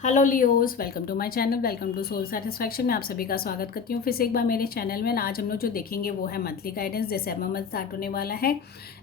Hello Leos, welcome to my channel, welcome to soul satisfaction में आप सभी का स्वागत करती हूँ फिर से एक बार मेरे चैनल में। आज हम लोग जो देखेंगे वो है मंथली गाइडेंस। दिसंबर मंथ स्टार्ट होने वाला है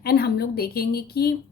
एंड हम लोग देखेंगे कि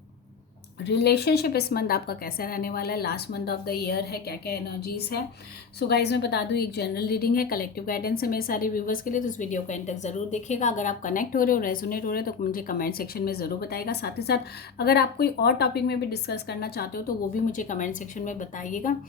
रिलेशनशिप इस मंथ आपका कैसा रहने वाला है। Last month of the year है, क्या क्या एनर्जीज है। सो गाइज मैं बता दूं, एक जनरल रीडिंग है, कलेक्टिव गाइडेंस है मेरे सारे व्यूवर्स के लिए, तो इस वीडियो को एंड तक जरूर देखिएगा। अगर आप कनेक्ट हो रहे हो, रेजोनेट हो रहे हो तो मुझे कमेंट सेक्शन में ज़रूर बताइएगा। साथ ही साथ अगर आप कोई और टॉपिक में भी डिस्कस करना चाहते हो तो वो भी मुझे कमेंट सेक्शन में बताइएगा।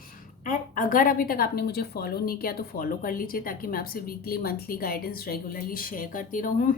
एंड अगर अभी तक आपने मुझे फॉलो नहीं किया तो फॉलो कर लीजिए, ताकि मैं आपसे weekly monthly guidance regularly share करती रहूँ।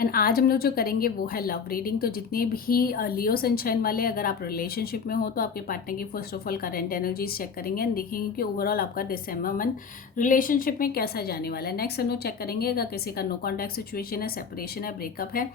एंड आज हम लोग जो करेंगे वो है लव रीडिंग। तो जितने भी लियो सनशाइन वाले, अगर आप रिलेशनशिप में हो तो आपके पार्टनर की first of all current energies check करेंगे एंड देखेंगे कि ओवरऑल आपका दिसंबर मंथ रिलेशनशिप में कैसा जाने वाला है। नेक्स्ट हम लोग चेक करेंगे अगर किसी का नो कॉन्टैक्ट सिचुएशन है, सेपरेशन है, ब्रेकअप है,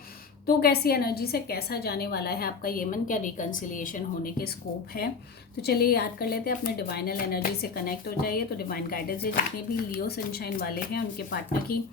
तो कैसी एनर्जी से कैसा जाने वाला है आपका ये मन, क्या रिकन्सिलिएशन होने के स्कोप है। तो चलिए याद कर लेते हैं, अपने डिवाइनल एनर्जी से कनेक्ट हो जाइए। तो डिवाइन गाइडेंस से जितने भी लियो सनशाइन वाले हैं उनके पार्टनर की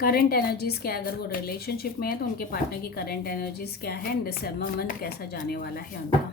करंट एनर्जीज क्या है, अगर वो रिलेशनशिप में है तो उनके पार्टनर की करंट एनर्जीज क्या है, दिसंबर मंथ कैसा जाने वाला है उनका।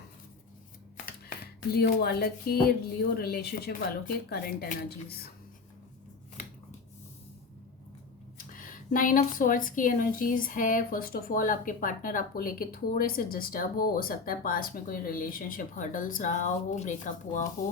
लियो रिलेशनशिप वालों के करंट एनर्जीज। 9 ऑफ स्वॉर्ड्स की एनर्जीज है। फर्स्ट ऑफ ऑल आपके पार्टनर आपको लेके थोड़े से डिस्टर्ब हो सकता है पास्ट में कोई रिलेशनशिप हर्डल्स रहा हो, ब्रेकअप हुआ हो।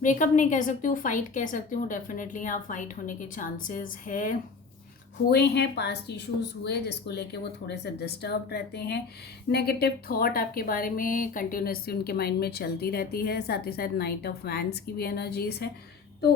ब्रेकअप नहीं कह सकती हूँ, फाइट कह सकती हूँ। डेफिनेटली यहाँ फाइट होने के चांसेस है, हुए हैं, पास्ट इश्यूज हुए जिसको लेके वो थोड़े से डिस्टर्ब रहते हैं। नेगेटिव थॉट आपके बारे में कंटिन्यूसली उनके माइंड में चलती रहती है। साथ ही साथ नाइट ऑफ वैंड्स की भी एनर्जीज है। तो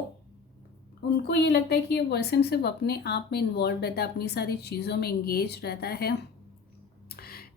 उनको ये लगता है कि ये पर्सन सिर्फ अपने आप में इन्वॉल्व रहता है, अपनी सारी चीज़ों में इंगेज रहता है।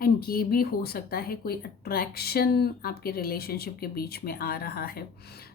एंड ये भी हो सकता है कोई अट्रैक्शन आपके रिलेशनशिप के बीच में आ रहा है,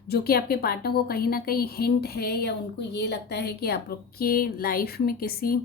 जो कि आपके पार्टनर को कहीं ना कहीं हिंट है, या उनको ये लगता है कि आपके लाइफ में किसी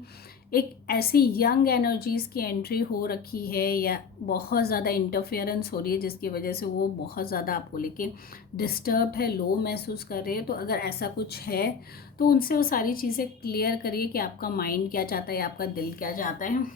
एक ऐसी यंग एनर्जीज की एंट्री हो रखी है, या बहुत ज़्यादा इंटरफेरेंस हो रही है जिसकी वजह से वो बहुत ज़्यादा आपको लेके डिस्टर्ब है, लो महसूस कर रहे हैं। तो अगर ऐसा कुछ है तो उनसे वो सारी चीज़ें क्लियर करिए कि आपका माइंड क्या चाहता है, आपका दिल क्या चाहता है।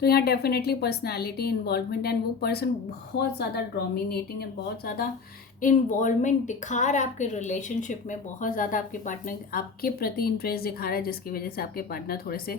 तो यहाँ डेफिनेटली पर्सनालिटी इन्वॉल्वमेंट एंड वो पर्सन बहुत ज़्यादा डोमिनेटिंग एंड बहुत ज़्यादा इन्वॉल्वमेंट दिखा रहा है आपके रिलेशनशिप में, बहुत ज़्यादा आपके पार्टनर आपके प्रति इंटरेस्ट दिखा रहा है, जिसकी वजह से आपके पार्टनर थोड़े से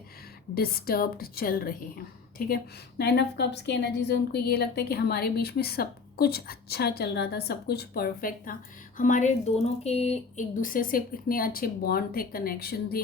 डिस्टर्ब्ड चल रहे हैं। ठीक है। 9 ऑफ कप्स की एनर्जी से उनको ये लगता है कि हमारे बीच में सब कुछ अच्छा चल रहा था, सब कुछ परफेक्ट था, हमारे दोनों के एक दूसरे से इतने अच्छे बॉन्ड थे, कनेक्शन थी,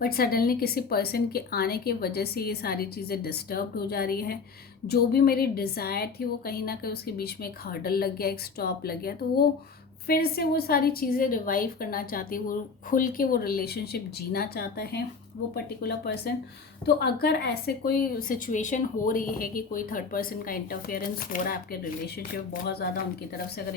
बट सडनली किसी पर्सन के आने की वजह से ये सारी चीज़ें डिस्टर्ब हो जा रही है। जो भी मेरी डिज़ायर थी वो कहीं ना कहीं उसके बीच में एक हर्डल लग गया, एक स्टॉप लग गया। तो वो फिर से वो सारी चीज़ें रिवाइव करना चाहती है, वो खुल के वो रिलेशनशिप जीना चाहता है वो पर्टिकुलर पर्सन। तो अगर ऐसे कोई सिचुएशन हो रही है कि कोई थर्ड पर्सन का इंटरफेरेंस हो रहा है आपके रिलेशनशिप, बहुत ज़्यादा उनकी तरफ से अगर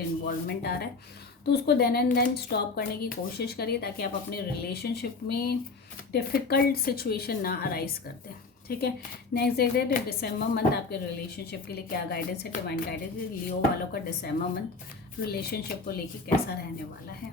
इन्वॉल्वमेंट आ रहा है, तो उसको देन एंड देन स्टॉप करने की कोशिश करिए, ताकि आप अपने रिलेशनशिप में डिफ़िकल्ट सिचुएशन ना अराइज करते। ठीक है। नेक्स्ट देखते हैं दिसंबर मंथ आपके रिलेशनशिप के लिए क्या गाइडेंस है। डिवाइन गाइडेंस लियो वालों का दिसंबर मंथ रिलेशनशिप को लेके कैसा रहने वाला है।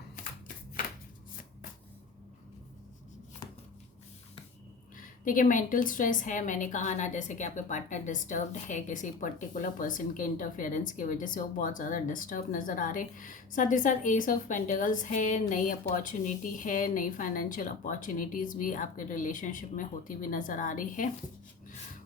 देखिए, मेंटल स्ट्रेस है, मैंने कहा ना, जैसे कि आपके पार्टनर डिस्टर्ब्ड है किसी पर्टिकुलर पर्सन के इंटरफेरेंस की वजह से, वो बहुत ज़्यादा डिस्टर्ब नज़र आ रहे। साथ ही साथ एस ऑफ पेंटिकल्स है, नई अपॉर्चुनिटी है, नई फाइनेंशियल अपॉर्चुनिटीज़ भी आपके रिलेशनशिप में होती हुई नज़र आ रही है।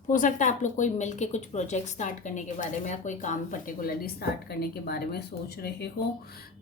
हो सकता है आप लोग कोई मिल के कुछ प्रोजेक्ट स्टार्ट करने के बारे में, या कोई काम पर्टिकुलरली स्टार्ट करने के बारे में सोच रहे हो।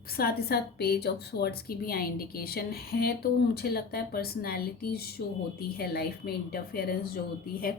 साथ ही साथ पेज ऑफ स्वॉर्ड्स की भी यहाँ इंडिकेशन है। तो मुझे लगता है पर्सनालिटीज़ जो होती है लाइफ में, इंटरफेरेंस जो होती है,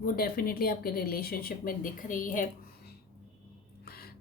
वो डेफिनेटली आपके रिलेशनशिप में दिख रही है।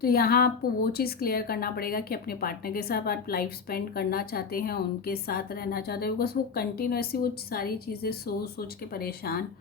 तो यहाँ आपको वो चीज़ क्लियर करना पड़ेगा कि अपने पार्टनर के साथ आप लाइफ स्पेंड करना चाहते हैं, उनके साथ रहना चाहते हैं, बिकॉज वो कंटिन्यूसली वो सारी चीज़ें सोच सोच के परेशान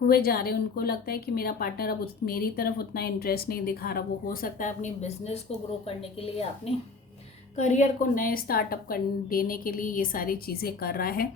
हुए जा रहे हैं। उनको लगता है कि मेरा पार्टनर अब मेरी तरफ उतना इंटरेस्ट नहीं दिखा रहा। वो हो सकता है अपनी बिजनेस को ग्रो करने के लिए, अपने करियर को नए स्टार्टअप कर देने के लिए ये सारी चीज़ें कर रहा है।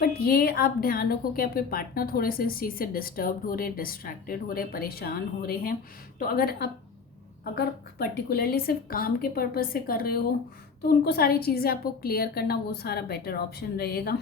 बट ये आप ध्यान रखो कि आपके पार्टनर थोड़े से इस चीज़ से डिस्टर्ब हो रहे, डिस्ट्रैक्टेड हो रहे, परेशान हो रहे हैं। तो अगर पर्टिकुलरली सिर्फ काम के पर्पज़ से कर रहे हो तो उनको सारी चीज़ें आपको क्लियर करना वो सारा बेटर ऑप्शन रहेगा।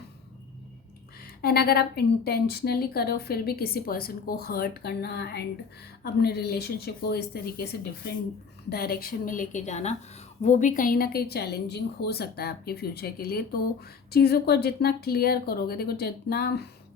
एंड अगर आप इंटेंशनली करो फिर भी किसी पर्सन को हर्ट करना एंड अपने रिलेशनशिप को इस तरीके से डिफरेंट डायरेक्शन में लेके जाना, वो भी कहीं ना कहीं चैलेंजिंग हो सकता है आपके फ्यूचर के लिए। तो चीज़ों को जितना क्लियर करोगे, देखो जितना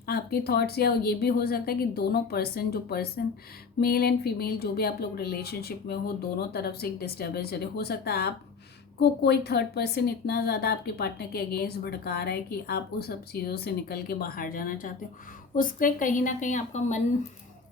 आपकी थॉट्स, या ये भी हो सकता है कि दोनों पर्सन मेल एंड फीमेल जो भी आप लोग रिलेशनशिप में हो, दोनों तरफ से एक डिस्टर्बेंस चले। हो सकता है आपको कोई थर्ड पर्सन इतना ज़्यादा आपके पार्टनर के अगेंस्ट भड़का रहा है कि आप उस सब चीज़ों से निकल के बाहर जाना चाहते हो। उससे कहीं ना कहीं आपका मन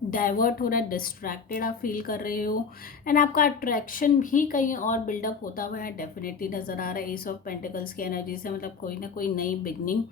डाइवर्ट हो रहा है, डिस्ट्रैक्टेड आप फील कर रहे हो, एंड आपका अट्रैक्शन भी कहीं और बिल्डअप होता हुआ है डेफिनेटली नज़र आ रहा है। एस ऑफ पेंटिकल्स की एनर्जी से मतलब कोई ना कोई नई बिगनिंग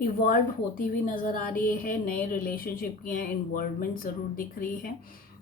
इवॉल्व होती हुई नज़र आ रही है, नए रिलेशनशिप की इन्वॉल्वमेंट ज़रूर दिख रही है,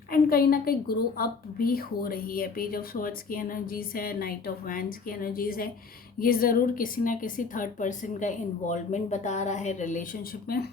एंड कहीं ना कहीं ग्रो अप भी हो रही है। पेज ऑफ स्वॉर्ड्स की एनर्जीज है, नाइट ऑफ वैंड्स की एनर्जीज है। ये ज़रूर किसी ना किसी थर्ड पर्सन का इन्वॉल्वमेंट बता रहा है रिलेशनशिप में।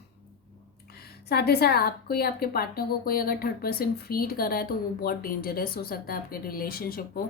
साथ ही साथ आपको या आपके पार्टनर को कोई अगर थर्ड पर्सन फीड कर रहा है तो वो बहुत डेंजरस हो सकता है, आपके रिलेशनशिप को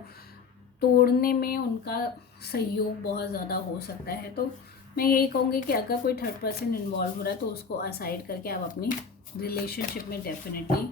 तोड़ने में उनका सहयोग बहुत ज़्यादा हो सकता है। तो मैं यही कहूँगी कि अगर कोई थर्ड पर्सन इन्वॉल्व हो रहा है तो उसको असाइड करके आप अपनी रिलेशनशिप में डेफिनेटली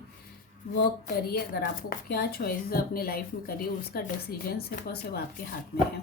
वर्क करिए। अगर आपको क्या चॉइसेस अपनी लाइफ में करिए, उसका डिसीजन सिर्फ और सिर्फ आपके हाथ में है।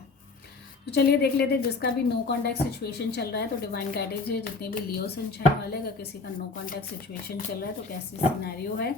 तो चलिए देख लेते हैं जिसका भी नो कॉन्टैक्ट सिचुएशन चल रहा है, तो डिवाइन गाइडेंस है जितने भी लियो सनशाइन वाले, अगर किसी का नो कॉन्टैक्ट सिचुएशन चल रहा है तो कैसी सिनेरियो है,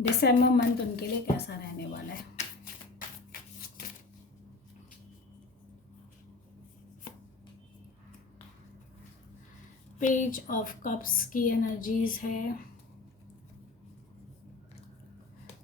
दिसंबर मंथ उनके लिए कैसा रहने वाला है। पेज ऑफ कप्स की एनर्जीज है,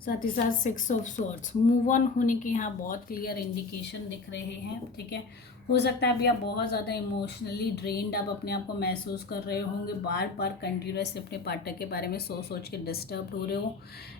साथ ही साथ 6 ऑफ स्वॉर्ड्स। मूव ऑन होने के यहाँ बहुत क्लियर इंडिकेशन दिख रहे हैं, ठीक है। हो सकता है अभी आप बहुत ज़्यादा इमोशनली ड्रेन्ड आप अपने आप को महसूस कर रहे होंगे, बार बार कंटिन्यूसली अपने पार्टनर के बारे में सोच के डिस्टर्ब हो रहे हो,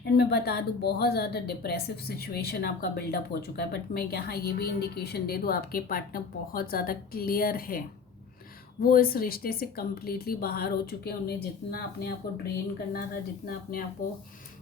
एंड मैं बता दूँ बहुत ज़्यादा डिप्रेसिव सिचुएशन आपका बिल्डअप हो चुका है। बट मैं यहाँ ये भी इंडिकेशन दे दूँ, आपके पार्टनर बहुत ज़्यादा क्लियर है, वो इस रिश्ते से कम्प्लीटली बाहर हो चुके हैं। उन्हें जितना अपने आप को ड्रेन करना था, जितना अपने आप को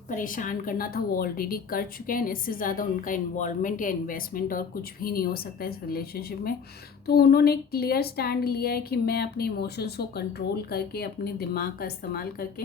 परेशान करना था, वो ऑलरेडी कर चुके हैं। इससे ज़्यादा उनका इन्वॉल्वमेंट या इन्वेस्टमेंट और कुछ भी नहीं हो सकता इस रिलेशनशिप में। तो उन्होंने एक क्लियर स्टैंड लिया है कि मैं अपने इमोशंस को कंट्रोल करके, अपने दिमाग का इस्तेमाल करके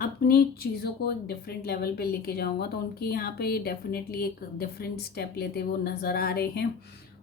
अपनी चीज़ों को एक डिफरेंट लेवल पे लेके जाऊंगा। तो उनकी यहाँ पे डेफिनेटली एक डिफरेंट स्टेप लेते वो नज़र आ रहे हैं।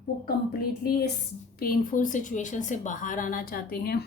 वो कम्प्लीटली इस पेनफुल सिचुएशन से बाहर आना चाहते हैं,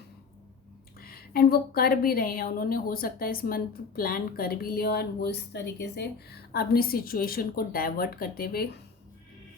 एंड वो कर भी रहे हैं। उन्होंने हो सकता है इस मंथ प्लान कर भी लिया, और वो इस तरीके से अपनी सिचुएशन को डाइवर्ट करते हुए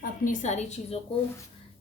अपनी सारी चीज़ों को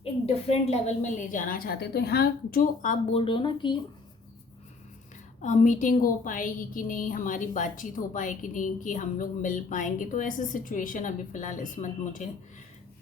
एक डिफरेंट लेवल में ले जाना चाहते हैं। तो यहाँ जो आप बोल रहे हो ना कि मीटिंग हो पाएगी कि नहीं, हमारी बातचीत हो पाएगी नहीं, कि हम लोग मिल पाएंगे, तो ऐसे सिचुएशन अभी फ़िलहाल इस मंथ मुझे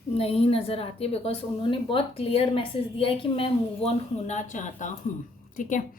नहीं नज़र आती है, बिकॉज उन्होंने बहुत क्लियर मैसेज दिया है कि मैं मूव ऑन होना चाहता हूँ, ठीक है।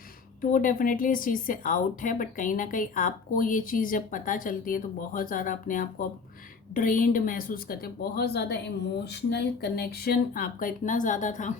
तो वो डेफिनेटली इस चीज़ से आउट है, बट कहीं ना कहीं आपको ये चीज़ जब पता चलती है तो बहुत ज़्यादा अपने आप को ड्रेन्ड महसूस करते हैं। बहुत ज़्यादा इमोशनल कनेक्शन आपका इतना ज़्यादा था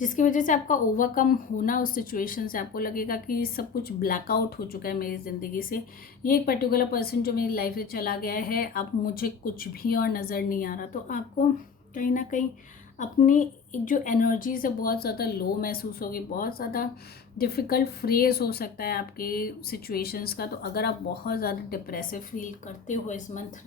जिसकी वजह से आपका ओवरकम होना उस सिचुएशन से, आपको लगेगा कि सब कुछ ब्लैकआउट हो चुका है मेरी ज़िंदगी से। ये एक पर्टिकुलर पर्सन जो मेरी लाइफ से चला गया है, अब मुझे कुछ भी और नज़र नहीं आ रहा। तो आपको कहीं ना कहीं अपनी जो एनर्जी से बहुत ज़्यादा लो महसूस होगी, बहुत ज़्यादा डिफ़िकल्ट फ्रेज हो सकता है आपके सिचुएशंस का। तो अगर आप बहुत ज़्यादा डिप्रेसिव फील करते हो इस मंथ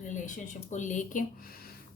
रिलेशनशिप को लेके,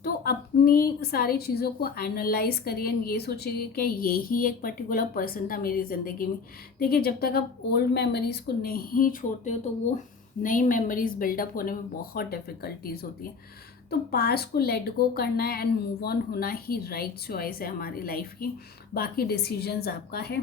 तो अपनी सारी चीज़ों को एनालाइज करिए, ये सोचिए कि यही एक पर्टिकुलर पर्सन था मेरी ज़िंदगी में। देखिए, जब तक आप ओल्ड मेमोरीज़ को नहीं छोड़ते हो तो वो नई मेमोरीज़ बिल्डअप होने में बहुत डिफ़िकल्टीज होती हैं। तो पास्ट को लेट गो करना है एंड मूव ऑन होना ही राइट चॉइस है हमारी लाइफ की। बाकी डिसीजंस आपका है।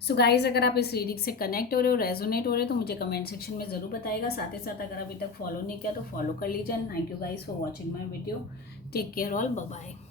सो गाइज, अगर आप इस रीडिंग से कनेक्ट हो रहे हो, रेजोनेट हो रहे हो, तो मुझे कमेंट सेक्शन में ज़रूर बताइएगा। साथ ही साथ अगर अभी तक फॉलो नहीं किया तो फॉलो कर लीजिए। Thank you guys for watching my video. Take care all, bye bye.